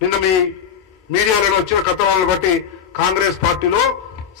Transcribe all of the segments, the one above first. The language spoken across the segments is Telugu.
నిన్న మీ మీడియాలో వచ్చిన కథనాలను బట్టి కాంగ్రెస్ పార్టీలో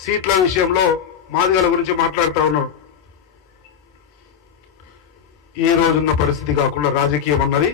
సీట్ల విషయంలో మాదిగల గురించి మాట్లాడుతూ ఉన్నారు. ఈ రోజున్న పరిస్థితి కాకుండా రాజకీయం అన్నది,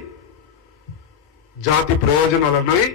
జాతి ప్రయోజనాలు అన్నవి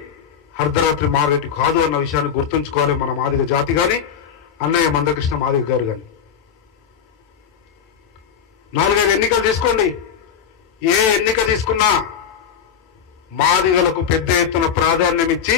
అర్ధరాత్రి మారేటి కాదు అన్న విషయాన్ని గుర్తుంచుకోవాలి మన మాదిగ జాతి కానీ, అన్నయ్య మందకృష్ణ మాదిగ గారు కానీ. 4-5 ఎన్నికలు తీసుకోండి, ఏ ఎన్నిక తీసుకున్నా మాదిగలకు పెద్ద ఎత్తున ప్రాధాన్యం ఇచ్చి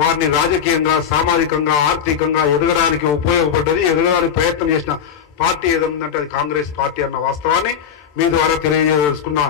వారిని రాజకీయంగా, సామాజికంగా, ఆర్థికంగా ఎదగడానికి ఉపయోగపడ్డది, ఎదగడానికి ప్రయత్నం చేసిన పార్టీ ఏదంటే అది కాంగ్రెస్ పార్టీ అన్న వాస్తవాన్ని మీ ద్వారా తెలియజేసుకున్న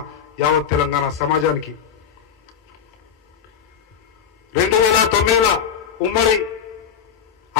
యావత్ తెలంగాణ సమాజానికి. 2009 ఉమ్మడి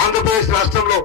ఆంధ్రప్రదేశ్ రాష్ట్రంలో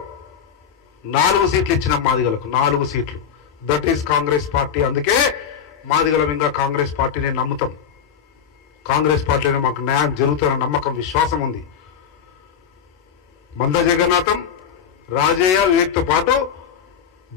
4 సీట్లు ఇచ్చినాం మాదిగలకు, 4 సీట్లు. That is Congress party. అందుకే మాదిగలం ఇంకా కాంగ్రెస్ పార్టీని నమ్ముతాం. కాంగ్రెస్ పార్టీలో మాకు న్యాయం జరుగుతున్న నమ్మకం, విశ్వాసం ఉంది. మంద జగన్నాథం, రాజయ్య, వివేక్తో పాటు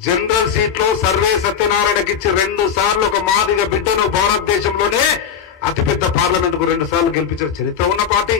జనరల్ సీట్లో సర్వే సత్యనారాయణకి ఇచ్చి 2 సార్లు ఒక మాదిగ బిడ్డను భారతదేశంలోనే అతిపెద్ద పార్లమెంటుకు 2 సార్లు గెలిపించిన చరిత్ర ఉన్న పార్టీ,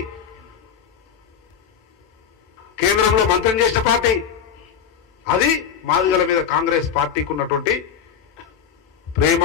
కేంద్రంలో మంత్రిని చేసిన పార్టీ. అది మాదిగల మీద కాంగ్రెస్ పార్టీకి ఉన్నటువంటి ప్రేమ,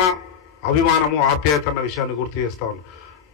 అభిమానము, ఆప్యాయత అన్న విషయాన్ని గుర్తు చేస్తా ఉన్నాం.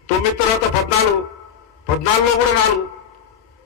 9 తర్వాత 14లో కూడా 4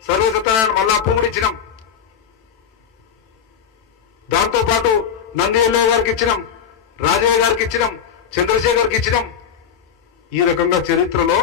సర్వే సత్యనారాయణ మళ్ళా అప్పు కూడా ఇచ్చినాం. దాంతోపాటు నంది ఎల్లయ్య గారికి ఇచ్చినాం, రాజయ్య గారికి ఇచ్చినాం, చంద్రశేఖర్కి ఇచ్చినాం. ఈ రకంగా చరిత్రలో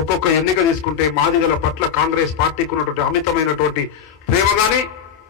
ఒక్కొక్క ఎన్నిక తీసుకుంటే మాదిగల పట్ల కాంగ్రెస్ పార్టీకి ఉన్నటువంటి అమితమైనటువంటి ప్రేమ కానీ,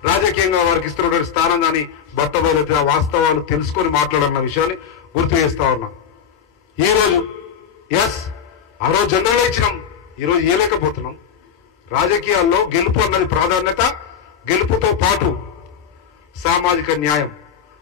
రాజకీయంగా వారికి ఇస్తున్నటువంటి స్థానం కానీ బట్టబయలైతే ఆ వాస్తవాలు తెలుసుకొని మాట్లాడాలన్న విషయాన్ని గుర్తు చేస్తా ఉన్నా. ఈరోజు ఆ రోజు జనరల్ ఇచ్చినాం, ఈరోజు ఇవ్వలేకపోతున్నాం. రాజకీయాల్లో గెలుపు అన్నది ప్రాధాన్యత, గెలుపుతో పాటు సామాజిక న్యాయం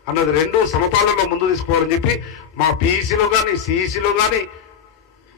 అన్నది 2 సమపాలనలో ముందు తీసుకోవాలని చెప్పి మా పీఈసీలో కానీ, సిఈసీలో కానీ,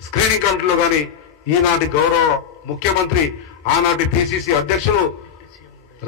స్క్రీనింగ్ కమిటీలో కానీ ఈనాటి గౌరవ ముఖ్యమంత్రి, ఆనాటి పిసిసి అధ్యక్షులు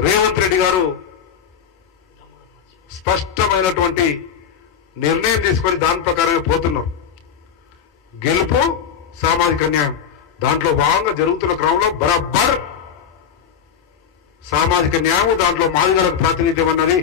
రేవంత్ రెడ్డి గారు స్పష్టమైనటువంటి నిర్ణయం తీసుకొని దాని ప్రకారమే పోతున్నారు. గెలుపు, సామాజిక న్యాయం, దాంట్లో భాగంగా జరుగుతున్న క్రమంలో బరాబర్ సామాజిక న్యాయం, దాంట్లో మాదిగలకు ప్రాతినిధ్యం అన్నది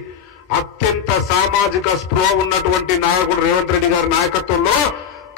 అత్యంత సామాజిక స్పృహ ఉన్నటువంటి నాయకుడు రేవంత్ రెడ్డి గారి నాయకత్వంలో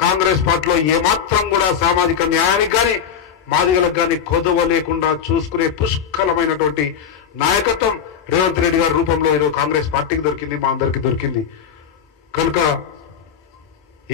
కాంగ్రెస్ పార్టీలో ఏమాత్రం కూడా సామాజిక న్యాయానికి కానీ, మాదిగలకు కానీ కొదవ లేకుండా చూసుకునే పుష్కలమైనటువంటి నాయకత్వం రేవంత్ రెడ్డి గారి రూపంలో ఈరోజు కాంగ్రెస్ పార్టీకి దొరికింది, మా అందరికీ దొరికింది. కనుక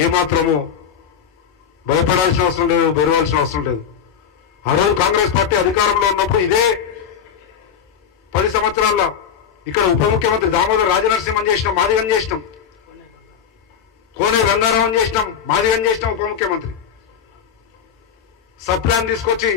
ఏమాత్రము భయపడాల్సిన అవసరం లేదు, బెరవాల్సిన అవసరం లేదు. ఆ రోజు కాంగ్రెస్ పార్టీ అధికారంలో ఉన్నప్పుడు ఇదే 10 సంవత్సరాల్లో ఇక్కడ ఉప ముఖ్యమంత్రి దామోదర్ రాజనరసింహన్ చేసినాం, మాదిగం చేసినాం. కోనే గంగారామన్ చేసినాం, మాదిగం చేసినాం ఉప ముఖ్యమంత్రి. సబ్ ప్లాన్ తీసుకొచ్చి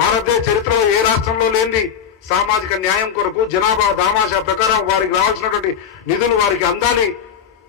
భారతదేశ చరిత్రలో ఏ రాష్ట్రంలో లేని సామాజిక న్యాయం కొరకు జనాభా దామాషా ప్రకారం వారికి రావాల్సినటువంటి నిధులు వారికి అందాలి,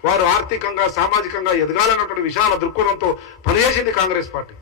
వారు ఆర్థికంగా, సామాజికంగా ఎదగాలన్నటువంటి విశాల దృక్పథంతో పనిచేసింది కాంగ్రెస్ పార్టీ.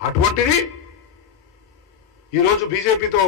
అటువంటిది ఈరోజు బీజేపీతో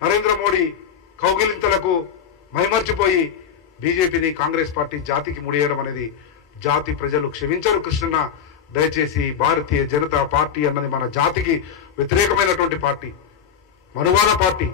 నరేంద్ర మోడీ కౌగిలింతలకు మైమర్చిపోయి బీజేపీని కాంగ్రెస్ పార్టీ జాతికి ముడియడం అనేది జాతి ప్రజలు క్షమించరు. కృష్ణన్న, దయచేసి భారతీయ జనతా పార్టీ అన్నది మన జాతికి వ్యతిరేకమైనటువంటి పార్టీ, మనువాద పార్టీ,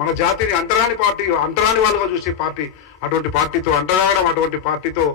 మన జాతిని అంటరాని పార్టీ, అంటరాని వాళ్ళుగా చూసే పార్టీ. అటువంటి పార్టీతో అంటరాగడం, అటువంటి పార్టీతో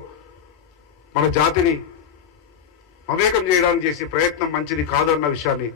మన జాతిని మమేకం చేయడానికి చేసే ప్రయత్నం మంచిది కాదన్న విషయాన్ని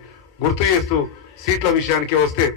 గుర్తు చేస్తూ సీట్ల విషయానికి వస్తే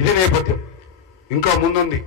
ఇది నేపథ్యం. ఇంకా ముందుంది.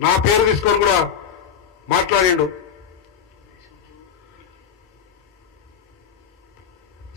నా పేరు తీసుకొని కూడా మాట్లాడిండు.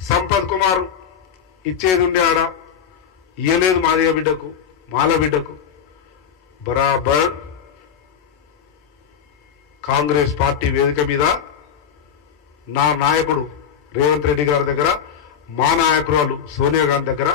సంపత్ కుమార్ ఇచ్చేది ఉండే ఆడ ఇయ్యలేదు మాదిగ బిడ్డకు, మాల బిడ్డకు. బరాబర్ కాంగ్రెస్ పార్టీ వేదిక మీద నా నాయకుడు రేవంత్ రెడ్డి గారి దగ్గర, మా నాయకురాలు సోనియా గాంధీ దగ్గర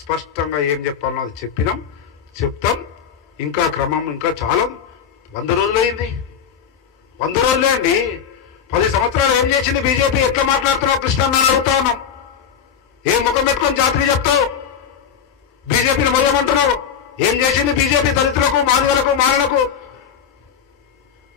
స్పష్టంగా ఏం చెప్పాలనో అది చెప్పినాం, చెప్తాం. ఇంకా క్రమం ఇంకా చాలా 100 రోజులైంది. 100 రోజులే అండి. 10 సంవత్సరాలు ఏం చేసింది బీజేపీ? ఎట్లా మాట్లాడుతున్నావు కృష్ణ అడుగుతా ఉన్నాం. ఏం ముఖం పెట్టుకొని జాతిని చెప్తావు? బీజేపీని మొదలమంటున్నావు. ఏం చేసింది బీజేపీ దళితులకు, మాదిగలకు, మాలలకు?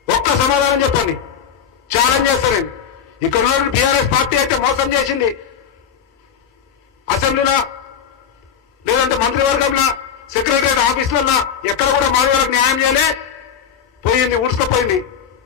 ఒక్క సమాధానం చెప్పండి. ఛాలెంజ్ చేస్తాను. ఇక్కడ బీఆర్ఎస్ పార్టీ అయితే మోసం చేసింది, అసెంబ్లీలో లేదంటే మంత్రివర్గంలో సెక్రటరియట్ ఆఫీసులలో ఎక్కడ కూడా మాదిగలకు న్యాయం చేయలే, పోయింది ఊడ్చుకుపోయింది.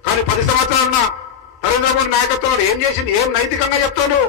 కానీ 10 సంవత్సరాలున్న నరేంద్ర మోడీ నాయకత్వంలో ఏం చేసింది? ఏం నైతికంగా చెప్తాడు?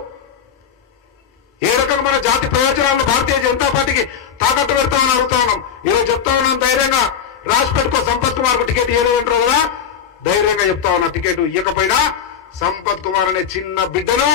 ఏ రకంగా మన జాతి ప్రయోజనాలను భారతీయ జనతా పార్టీకి తాకట్టు పెడతామని అడుగుతా ఉన్నాం. ఈరోజు చెప్తా ఉన్నాం ధైర్యంగా, రాసి పెట్టుకో సంపత్ కుమార్ కు టికెట్ ఇవ్వలేదంటారు కదా, ధైర్యంగా చెప్తా ఉన్నా టికెట్ ఇవ్వకపోయినా సంపత్ కుమార్ అనే చిన్న బిడ్డను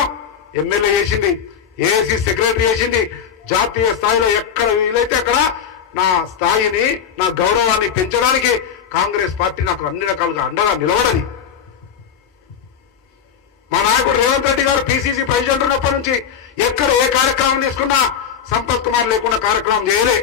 ఎమ్మెల్యే చేసింది, ఏసీ సెక్రటరీ చేసింది. జాతీయ స్థాయిలో ఎక్కడ వీలైతే అక్కడ నా స్థాయిని, నా గౌరవాన్ని పెంచడానికి కాంగ్రెస్ పార్టీ నాకు అన్ని రకాలుగా అండగా నిలబడది. మా నాయకుడు రేవంత్ రెడ్డి గారు పిసిసి ప్రెసిడెంట్ ఉన్నప్పటి నుంచి ఎక్కడ ఏ కార్యక్రమం తీసుకున్నా సంపత్ కుమార్ లేకుండా కార్యక్రమం చేయలే,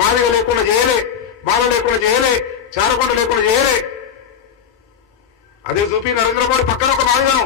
మాదిగ లేకుండా చేయలే, బాల లేకుండా చేయలే, చారకొండ లేకుండా చేయలే. అదే చూపి నరేంద్ర మోడీ పక్కన ఒక మాదిగను,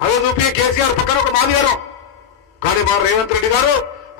అదే చూపి కేసీఆర్ పక్కన ఒక మాదిగను. కానీ మా రేవంత్ రెడ్డి గారు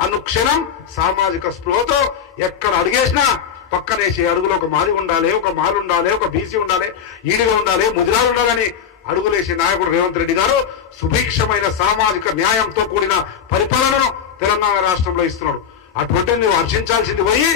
అనుక్షణం సామాజిక స్పృహతో ఎక్కడ అడిగేసినా పక్కనేసి అడుగులో ఒక మాది ఉండాలి, ఒక మాలు ఉండాలి, ఒక బీసీ ఉండాలి, ఈడిగా ఉండాలి, ముదిరాలు ఉండాలని అడుగులేసే నాయకుడు రేవంత్ రెడ్డి గారు సుభిక్షమైన సామాజిక న్యాయంతో కూడిన పరిపాలనను తెలంగాణ రాష్ట్రంలో ఇస్తున్నాడు. అటువంటి నువ్వు హర్షించాల్సింది పోయి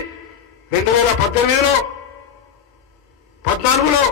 2018లో 14లో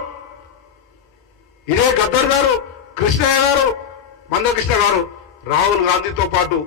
ఇదే గద్దర్ గారు, కృష్ణయ్య గారు, మందకృష్ణ గారు రాహుల్ గాంధీతో పాటు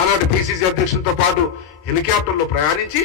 ఆనాటి పిసిసి అధ్యక్షులతో పాటు హెలికాప్టర్లో ప్రయాణించి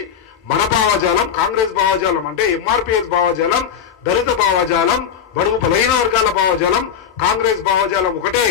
మన భావజాలం, కాంగ్రెస్ భావజాలం అంటే ఎంఆర్పిఎస్ భావజాలం, దళిత భావజాలం, బడుగు బలహీన వర్గాల భావజాలం, కాంగ్రెస్ భావజాలం ఒకటే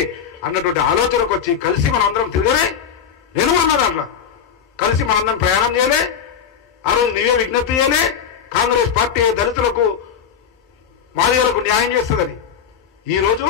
అన్నటువంటి ఆలోచనకు వచ్చి కలిసి మనందరం తిరగలే. నేను అన్నా దాంట్లో కలిసి మనందరం ప్రయాణం చేయలే. ఆ రోజు నీవే విజ్ఞప్తి చేయలే, కాంగ్రెస్ పార్టీ దళితులకు మాదిగలకు న్యాయం చేస్తుందని. ఈరోజు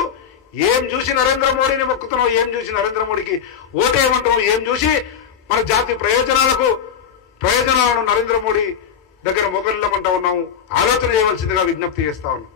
ఏం చూసి నరేంద్ర మోడీని మొక్కుతున్నావు, ఏం చూసి నరేంద్ర మోడీకి ఓటేయమంటున్నావు, ఏం చూసి మన జాతి ప్రయోజనాలను నరేంద్ర మోడీ దగ్గర మొగలిల్లమంటా ఉన్నాము. ఆలోచన చేయవలసిందిగా విజ్ఞప్తి చేస్తా ఉన్నాం.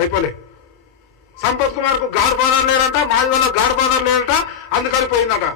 అయిపోలే. సంపత్ కుమార్ కు గాడ్ ఫాదర్ లేరంట, మాది వల్ల గాడ్ ఫాదర్ లేరంట, అందుకని పోయిందట.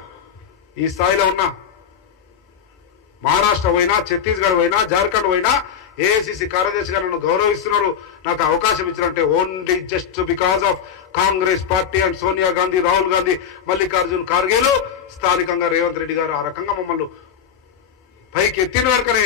ఈ స్థాయిలో ఉన్నా మహారాష్ట్ర పోయినా, ఛత్తీస్గఢ్ పోయినా, జార్ఖండ్ పోయినా ఏఐసిసి కార్యదర్శిగా నన్ను గౌరవిస్తున్నారు, నాకు అవకాశం ఇచ్చినట్టే only just because of Congress party and Sonia Gandhi, Rahul Gandhi, Mallikarjun ఖార్గేలు, స్థానికంగా రేవంత్ రెడ్డి గారు ఆ రకంగా మమ్మల్ని పైకి ఎత్తిన వరకనే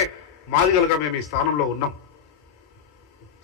మాదిగలుగా మేము ఈ స్థానంలో ఉన్నాం.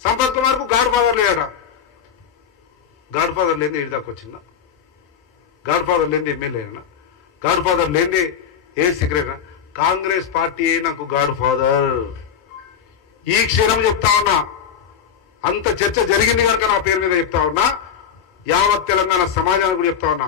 సంపత్ కుమార్ కు గాడ్ ఫాదర్ లేదట. గాడ్ ఫాదర్ లేని ఇది దాకా వచ్చిందా? గాడ్ ఫాదర్ లేని ఎమ్మెల్యే అయినా, గాడ్ ఫాదర్ లేని ఏ సెక్రటరీ, కాంగ్రెస్ పార్టీ నాకు గాడ్ ఫాదర్. ఈ క్షణం చెప్తా ఉన్నా, అంత చర్చ జరిగింది కనుక నా పేరు మీద చెప్తా ఉన్నా, యావత్ తెలంగాణ సమాజానికి కూడా చెప్తా ఉన్నా.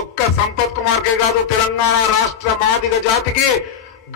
ఒక్క సంపత్ కుమార్కే కాదు, తెలంగాణ రాష్ట్ర మాదిగ జాతికి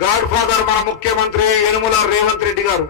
గాడ్ ఫాదర్ మన ముఖ్యమంత్రి యనుమల రేవంత్ రెడ్డి గారు.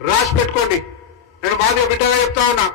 రాసి పెట్టుకోండి. నేను మాదిగ బిడ్డగా చెప్తా ఉన్నా.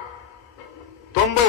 90